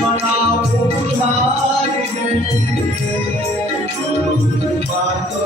बड़ा उधार है। कृपा तो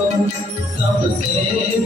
सबसे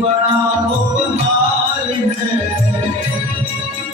बड़ा उपहार है।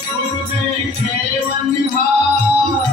गुरु देखे बनिहार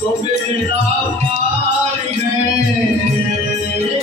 तो बेड़ा पार है।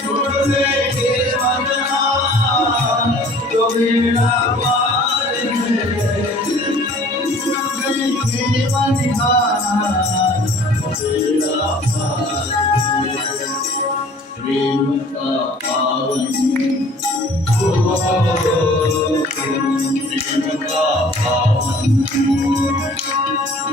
गुरु देखे बनिहार तो बेड़ा पार है। गुरु देखे बनिहार तो बेड़ा पार है। प्रेम का पावन प्रेम का पावन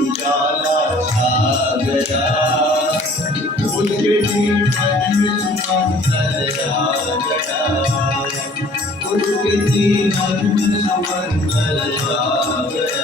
उजाला छा गया। उसके जीवन में सुमंगल आ गया। उसके जीवन में सुमंगल आ गया।